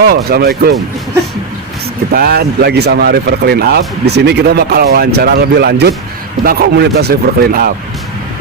Halo, assalamualaikum. Kita lagi sama River Clean Up. Di sini kita bakal wawancara lebih lanjut tentang komunitas River Clean Up.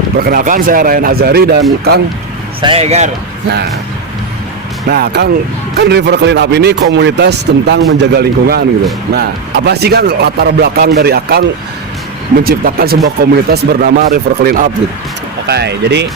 Perkenalkan, saya Ryan Azari dan Kang. Saya Egar. Nah, Kang, kan River Clean Up ini komunitas tentang menjaga lingkungan gitu. Nah, apa sih Kang latar belakang dari Akang menciptakan sebuah komunitas bernama River Clean Up gitu? Oke, jadi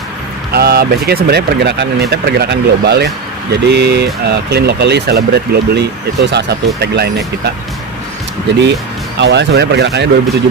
basicnya sebenarnya pergerakan ini pergerakan global ya. Jadi clean locally, celebrate globally, itu salah satu tagline-nya kita. Jadi awalnya sebenarnya pergerakannya 2017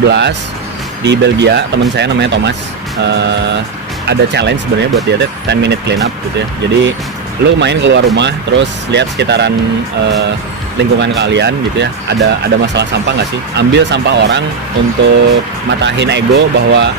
di Belgia. Teman saya namanya Thomas, ada challenge sebenarnya buat dia, 10 minute clean up gitu ya. Jadi lu main keluar rumah terus lihat sekitaran lingkungan kalian gitu ya, ada masalah sampah nggak sih, ambil sampah orang untuk matahin ego bahwa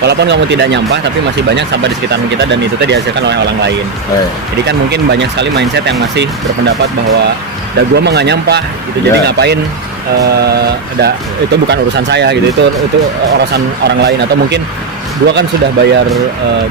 walaupun kamu tidak nyampah tapi masih banyak sampah di sekitaran kita dan itu dihasilkan oleh orang lain. Jadi kan mungkin banyak sekali mindset yang masih berpendapat bahwa gua mah nggak nyampah gitu, jadi ngapain, itu bukan urusan saya gitu, itu urusan orang lain, atau mungkin gua kan sudah bayar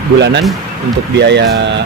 bulanan untuk biaya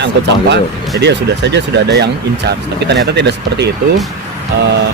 angkut sampah, jadi ya sudah ada yang in charge. Tapi ternyata tidak seperti itu.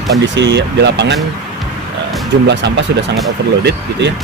Kondisi di lapangan, jumlah sampah sudah sangat overloaded gitu ya.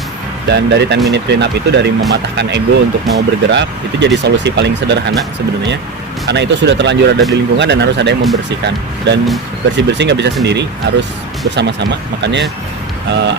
Dan dari 10 minute clean up itu, dari mematahkan ego untuk mau bergerak, itu jadi solusi paling sederhana sebenarnya, karena itu sudah terlanjur ada di lingkungan dan harus ada yang membersihkan. Dan bersih-bersih nggak bisa sendiri, harus bersama-sama. Makanya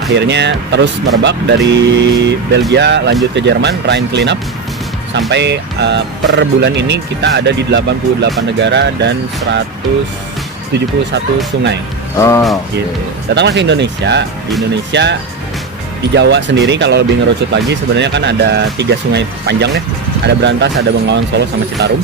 akhirnya terus merebak dari Belgia lanjut ke Jerman, Rhine Clean Up, sampai per bulan ini kita ada di 88 negara dan 171 sungai. Gitu. Datanglah ke Indonesia. Di Indonesia, di Jawa sendiri kalau lebih ngerucut lagi, sebenarnya kan ada 3 sungai panjang ya. Ada Berantas, ada Bengawan Solo, sama Citarum.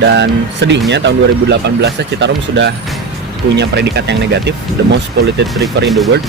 Dan sedihnya tahun 2018 Citarum sudah punya predikat yang negatif, the most polluted river in the world.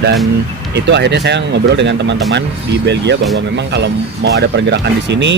Dan itu akhirnya saya ngobrol dengan teman-teman di Belgia bahwa memang kalau mau ada pergerakan di sini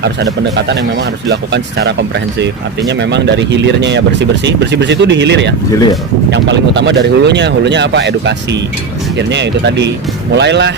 harus ada pendekatan yang memang harus dilakukan secara komprehensif. Artinya memang dari hilirnya ya bersih-bersih itu di hilir ya. Hilir. Yang paling utama dari hulunya apa? Edukasi. Akhirnya itu tadi mulailah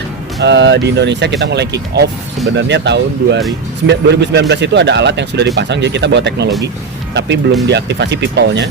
di Indonesia kita mulai kick off sebenarnya tahun 2019 itu ada alat yang sudah dipasang, jadi kita bawa teknologi tapi belum diaktifasi people-nya.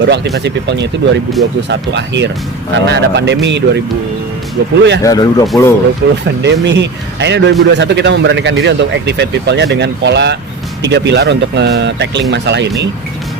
Baru aktivasi people-nya itu 2021 akhir karena ada pandemi 2020 ya. 2020 pandemi. Akhirnya 2021 kita memberanikan diri untuk activate people-nya dengan pola 3 pilar untuk nge-tackling masalah ini.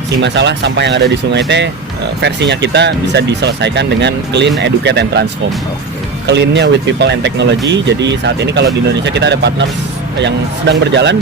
Si masalah sampah yang ada di sungai teh, versinya kita bisa diselesaikan dengan clean, educate, and transform. Clean-nya with people and technology. Jadi saat ini kalau di Indonesia kita ada partners yang sedang berjalan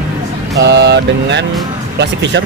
dengan Plastic Fisher.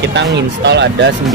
Kita nginstall ada 9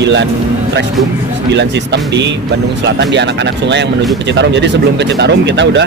trash boom, 9 sistem di Bandung Selatan, di anak-anak sungai yang menuju ke Citarum. Jadi sebelum ke Citarum kita udah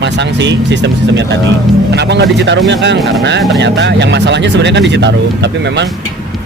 masang si sistem-sistemnya tadi. Kenapa nggak di Citarumnya, Kang? Karena ternyata yang masalahnya sebenarnya kan di Citarum, tapi memang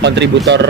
kontributor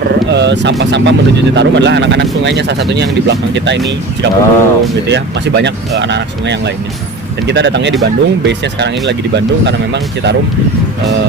sampah-sampah menuju Citarum adalah anak-anak sungainya, salah satunya yang di belakang kita ini, Cikapundung gitu ya. Masih banyak anak-anak sungai yang lainnya. Dan kita datangnya di Bandung, base-nya sekarang ini lagi di Bandung karena memang Citarum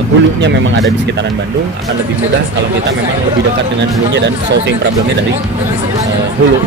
hulunya memang ada di sekitaran Bandung. Akan lebih mudah kalau kita memang lebih dekat dengan hulunya dan solving problemnya dari hulu.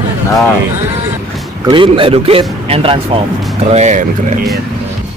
Clean, educate, and transform. Keren. Gitu.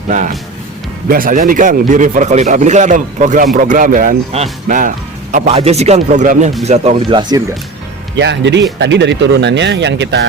Nah, biasanya nih Kang, di River Clean Up ini kan ada program-program ya kan? Nah, apa aja sih Kang programnya? Bisa tolong dijelasin Kang? Ya, jadi tadi dari turunannya yang kita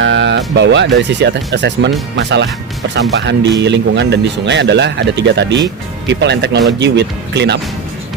bawa dari sisi assessment masalah persampahan di lingkungan dan di sungai adalah ada 3 tadi, people and technology with clean up.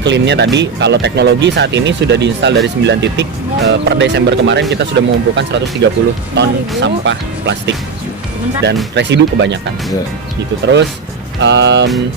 Clean-nya tadi, kalau teknologi saat ini sudah diinstal dari 9 titik. Per Desember kemarin kita sudah mengumpulkan 130 ton sampah plastik dan residu kebanyakan. Gitu. Terus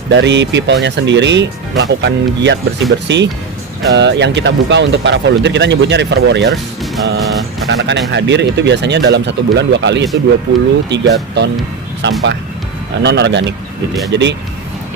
dari people-nya sendiri melakukan giat bersih-bersih. Yang kita buka untuk para volunteer, kita nyebutnya River Warriors. Rekan-rekan yang hadir itu biasanya dalam 1 bulan 2 kali itu 23 ton sampah non organik gitu ya. Jadi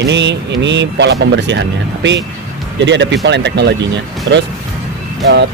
ini pola pembersihannya. Tapi jadi ada people and technology-nya. Terus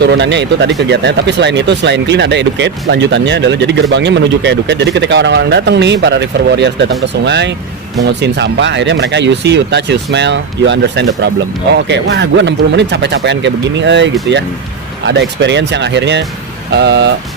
turunannya itu tadi kegiatannya. Tapi selain itu, selain clean ada educate. Lanjutannya adalah jadi gerbangnya menuju ke educate. Jadi ketika orang-orang datang nih, para River Warriors datang ke sungai mengusin sampah, akhirnya mereka you see, you touch, you smell, you understand the problem. Oke. Wah, gue 60 menit capek-capekan kayak begini gitu ya. Ada experience yang akhirnya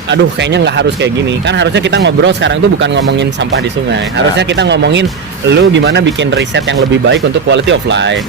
aduh kayaknya nggak harus kayak gini. Kan harusnya kita ngobrol sekarang tuh bukan ngomongin sampah di sungai. Harusnya kita ngomongin lu gimana bikin riset yang lebih baik untuk quality of life.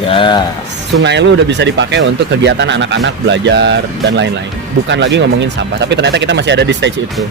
Sungai lu udah bisa dipakai untuk kegiatan anak-anak belajar dan lain-lain. Bukan lagi ngomongin sampah, tapi ternyata kita masih ada di stage itu.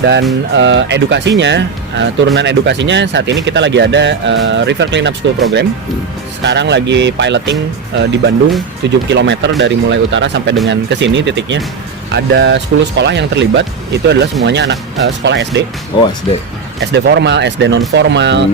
Dan edukasinya, turunan edukasinya saat ini kita lagi ada River Cleanup School Program. Sekarang lagi piloting di Bandung 7 km dari mulai utara sampai dengan ke sini titiknya. Ada 10 sekolah yang terlibat, itu adalah semuanya anak sekolah SD. Oh, SD. SD formal, SD non formal,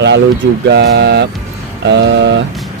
lalu juga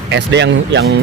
SD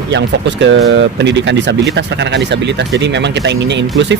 yang fokus ke pendidikan disabilitas, rekan-rekan disabilitas. Jadi memang kita inginnya inklusif.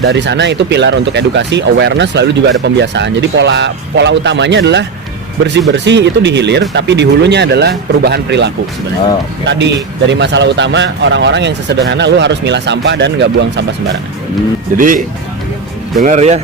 Dari sana itu pilar untuk edukasi, awareness, lalu juga ada pembiasaan. Jadi pola utamanya adalah bersih-bersih itu di hilir, tapi di hulunya adalah perubahan perilaku sebenarnya. Tadi dari masalah utama orang-orang yang sesederhana lu harus milah sampah dan nggak buang sampah sembarangan. Jadi dengar ya,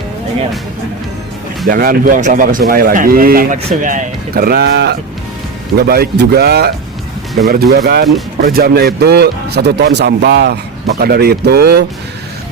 jangan buang sampah ke sungai lagi. Sampah ke sungai. Karena nggak baik juga. Dengar juga kan, per jamnya itu 1 ton sampah. Maka dari itu,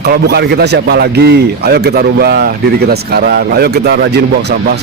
kalau bukan kita siapa lagi? Ayo kita rubah diri kita sekarang. Ayo kita rajin buang sampah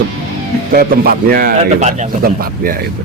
ke tempatnya, ke tempatnya gitu.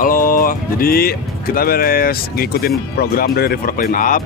Halo, jadi kita beres ngikutin program dari River Cleanup,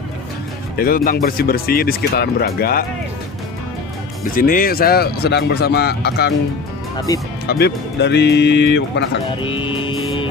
yaitu tentang bersih-bersih di sekitaran Braga. Di sini saya sedang bersama Akang Habib dari mana, Kang?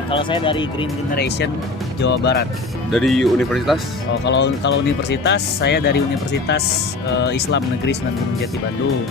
Kalau saya dari Green Generation Jawa Barat. Dari universitas? Oh, kalau universitas saya dari Universitas Islam Negeri Sunan Gunung Jati Bandung.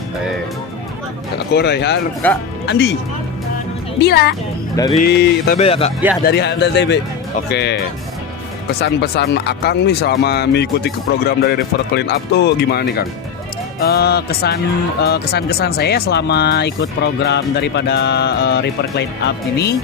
Aku Raihan, Kak. Andi. Bila. Dari ITB ya, Kak? Ya, dari ITB. Oke. Kesan-pesan Akang nih selama mengikuti ke program dari River Cleanup tuh gimana nih, Kang? Kesan-kesan saya selama ikut program daripada River Cleanup ini,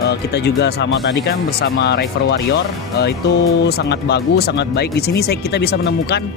kita juga sama tadi kan bersama River Warrior, itu sangat bagus, sangat baik. Di sini kita bisa menemukan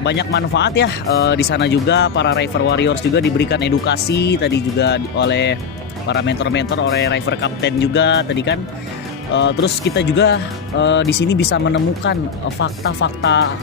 banyak manfaat ya. Di sana juga para River Warriors juga diberikan edukasi tadi juga oleh para mentor-mentor, oleh River Captain juga tadi kan. Terus kita juga di sini bisa menemukan fakta-fakta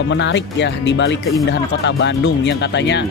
menarik ya di balik keindahan kota Bandung yang katanya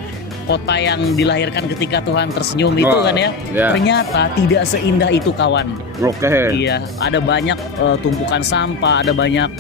kota yang dilahirkan ketika Tuhan tersenyum itu kan ya. Ternyata tidak seindah itu, kawan. Iya, ada banyak tumpukan sampah, ada banyak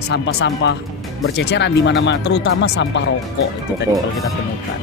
sampah-sampah berceceran di mana-mana, terutama sampah rokok itu tadi kalau kita temukan.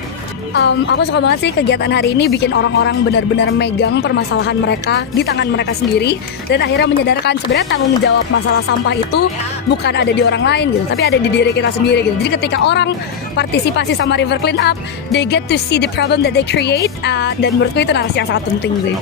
Aku suka banget sih kegiatan hari ini, bikin orang-orang benar-benar megang permasalahan mereka di tangan mereka sendiri, dan akhirnya menyadarkan sebenarnya tanggung jawab masalah sampah itu bukan ada di orang lain gitu, tapi ada di diri kita sendiri gitu. Jadi ketika orang partisipasi sama River Cleanup, they get to see the problem that they create, dan menurutku itu narasi yang sangat penting sih.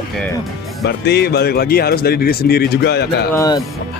Berarti balik lagi harus dari diri sendiri juga ya, Kak?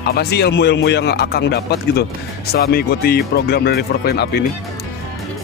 Apa sih ilmu-ilmu yang Akang dapat gitu setelah mengikuti program dari River Cleanup ini?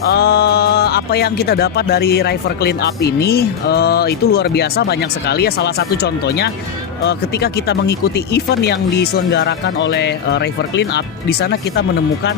Apa yang kita dapat dari River Cleanup ini itu luar biasa, banyak sekali ya. Salah satu contohnya ketika kita mengikuti event yang diselenggarakan oleh River Cleanup, di sana kita menemukan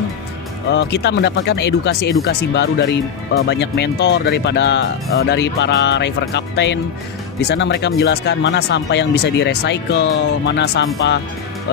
kita mendapatkan edukasi baru dari banyak mentor dari para River Captain. Di sana mereka menjelaskan mana sampah yang bisa di-recycle, mana sampah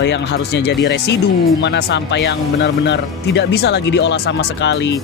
yang harusnya jadi residu, mana sampah yang benar-benar tidak bisa lagi diolah sama sekali.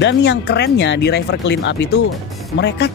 Dan yang kerennya di River Cleanup itu, mereka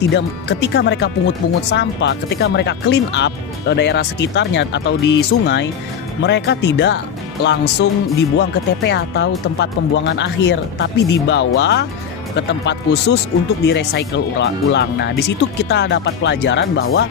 ketika mereka pungut-pungut sampah, ketika mereka clean up daerah sekitarnya atau di sungai, mereka tidak langsung dibuang ke TPA atau tempat pembuangan akhir, tapi dibawa ke tempat khusus untuk di-recycle ulang. Nah, di situ kita dapat pelajaran bahwa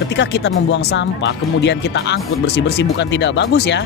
ketika kita membuang sampah kemudian kita angkut bersih-bersih, bukan tidak bagus ya.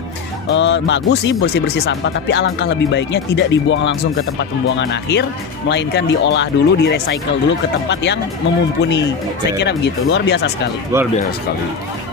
Bagus sih bersih-bersih sampah, tapi alangkah lebih baiknya tidak dibuang langsung ke tempat pembuangan akhir, melainkan diolah dulu, di-recycle dulu ke tempat yang memumpuni. Saya kira begitu. Luar biasa sekali. Luar biasa sekali.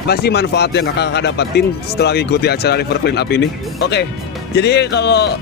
Pasti manfaat yang kakak dapatin setelah ikuti acara River Clean Up ini? Oke, jadi kalau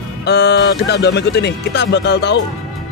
kita udah mengikuti nih, kita bakal tahu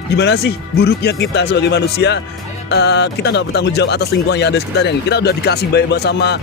gimana sih buruknya kita sebagai manusia. Kita nggak bertanggung jawab atas lingkungan yang ada di sekitarnya. Kita udah dikasih banyak sama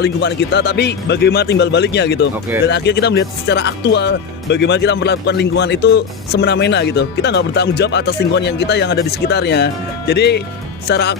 lingkungan kita, tapi bagaimana timbal baliknya gitu. Dan akhirnya kita melihat secara aktual bagaimana kita memperlakukan lingkungan itu semena-mena gitu. Kita nggak bertanggung jawab atas lingkungan yang kita yang ada di sekitarnya. Jadi secara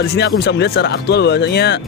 di sini aku bisa melihat secara aktual bahwasanya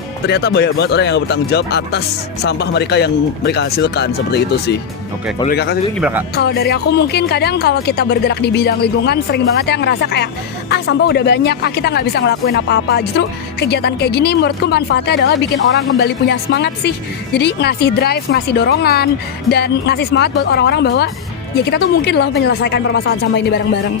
ternyata banyak banget orang yang gak bertanggung jawab atas sampah mereka yang mereka hasilkan, seperti itu sih. Oke, kalau dari kakak sendiri gimana kak? Kalau dari aku mungkin kadang kalau kita bergerak di bidang lingkungan sering banget ya ngerasa kayak sampah udah banyak, kita nggak bisa ngelakuin apa-apa. Justru kegiatan kayak gini menurutku manfaatnya adalah bikin orang kembali punya semangat sih. Jadi ngasih drive, ngasih dorongan, dan ngasih semangat buat orang-orang bahwa ya kita tuh mungkin loh menyelesaikan permasalahan sampah ini bareng-bareng.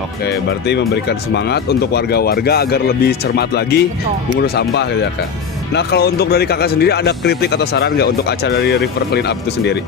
Oke, berarti memberikan semangat untuk warga-warga agar lebih cermat lagi mengurus sampah gitu ya kak. Nah kalau untuk dari kakak sendiri ada kritik atau saran nggak untuk acara dari River Clean Up itu sendiri?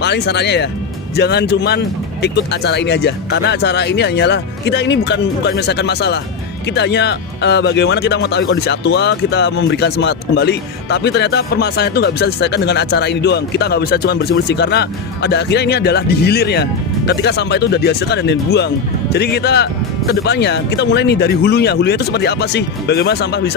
Paling sarannya ya, jangan cuman ikut acara ini aja, karena acara ini hanyalah kita ini bukan menyelesaikan masalah. Kita hanya bagaimana kita mengetahui kondisi aktual, kita memberikan semangat kembali. Tapi ternyata permasalahan itu nggak bisa diselesaikan dengan acara ini doang. Kita nggak bisa cuma bersih-bersih, karena pada akhirnya ini adalah di hilirnya. Ketika sampah itu udah dihasilkan dan dibuang. Jadi kita kedepannya kita mulai nih dari hulunya. Hulunya itu seperti apa sih? Bagaimana sampah bisa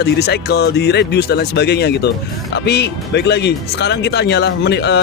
di-recycle, di-reduce dan lain sebagainya gitu. Tapi baik lagi, sekarang kita hanyalah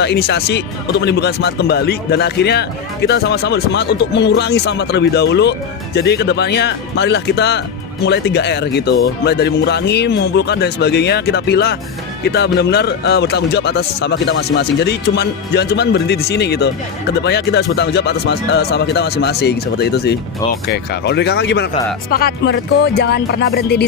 inisiasi untuk menimbulkan semangat kembali, dan akhirnya kita sama-sama bersemangat untuk mengurangi sampah terlebih dahulu. Jadi kedepannya marilah kita mulai 3R gitu. Mulai dari mengurangi, mengumpulkan dan sebagainya, kita pilah, kita benar-benar bertanggung jawab atas sampah kita masing-masing. Jadi jangan cuman berhenti di sini gitu. Kedepannya kita harus bertanggung jawab atas sampah kita masing-masing, seperti itu sih. Oke kak, kalau dari kakak gimana kak? Sepakat, menurutku jangan pernah berhenti di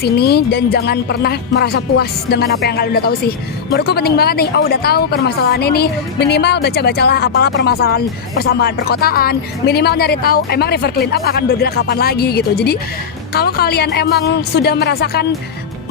sini dan jangan pernah merasa puas dengan apa yang kalian udah tahu sih. Menurutku penting banget nih, udah tahu permasalahan ini, minimal baca-bacalah apalah permasalahan persampahan perkotaan, minimal nyari tahu emang River Clean Up akan bergerak kapan lagi gitu. Jadi kalau kalian emang sudah merasakan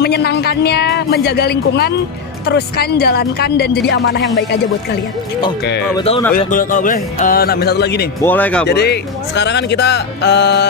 menyenangkannya menjaga lingkungan, teruskan, jalankan, dan jadi amanah yang baik aja buat kalian. Oke. Kalau betul, kalau boleh nambahin satu lagi nih. Boleh kak. Jadi sekarang kan kita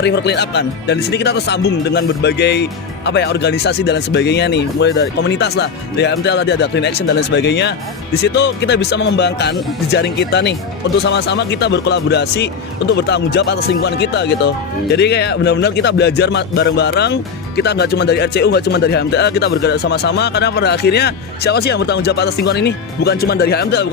River Clean Up kan, dan di sini kita tersambung dengan berbagai organisasi dan lain sebagainya nih, mulai dari komunitas lah, dari HMTL tadi ada Clean Action dan lain sebagainya. Di situ kita bisa mengembangkan jejaring kita nih untuk sama-sama kita berkolaborasi untuk bertanggung jawab atas lingkungan kita gitu. Jadi kayak benar-benar kita belajar bareng-bareng. Kita nggak cuma dari RCU, nggak cuma dari HMTL, kita bergerak sama-sama, karena pada akhirnya siapa sih yang bertanggung jawab atas lingkungan ini? Bukan cuma dari HMTL,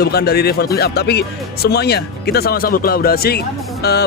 bukan dari River Clean Up, tapi semuanya kita sama-sama berkolaborasi,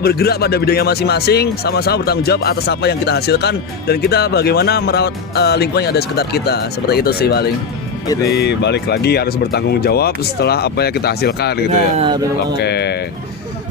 bergerak pada bidangnya masing-masing, sama-sama bertanggung jawab atas apa yang kita hasilkan, dan kita bagaimana merawat lingkungan yang ada di sekitar kita. Seperti itu sih paling. Jadi balik lagi harus bertanggung jawab setelah apa yang kita hasilkan gitu ya. Oke.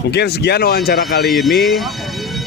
Mungkin sekian wawancara kali ini.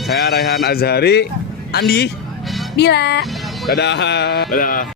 Saya Raihan Azhari. Andi. Bila. Dadah.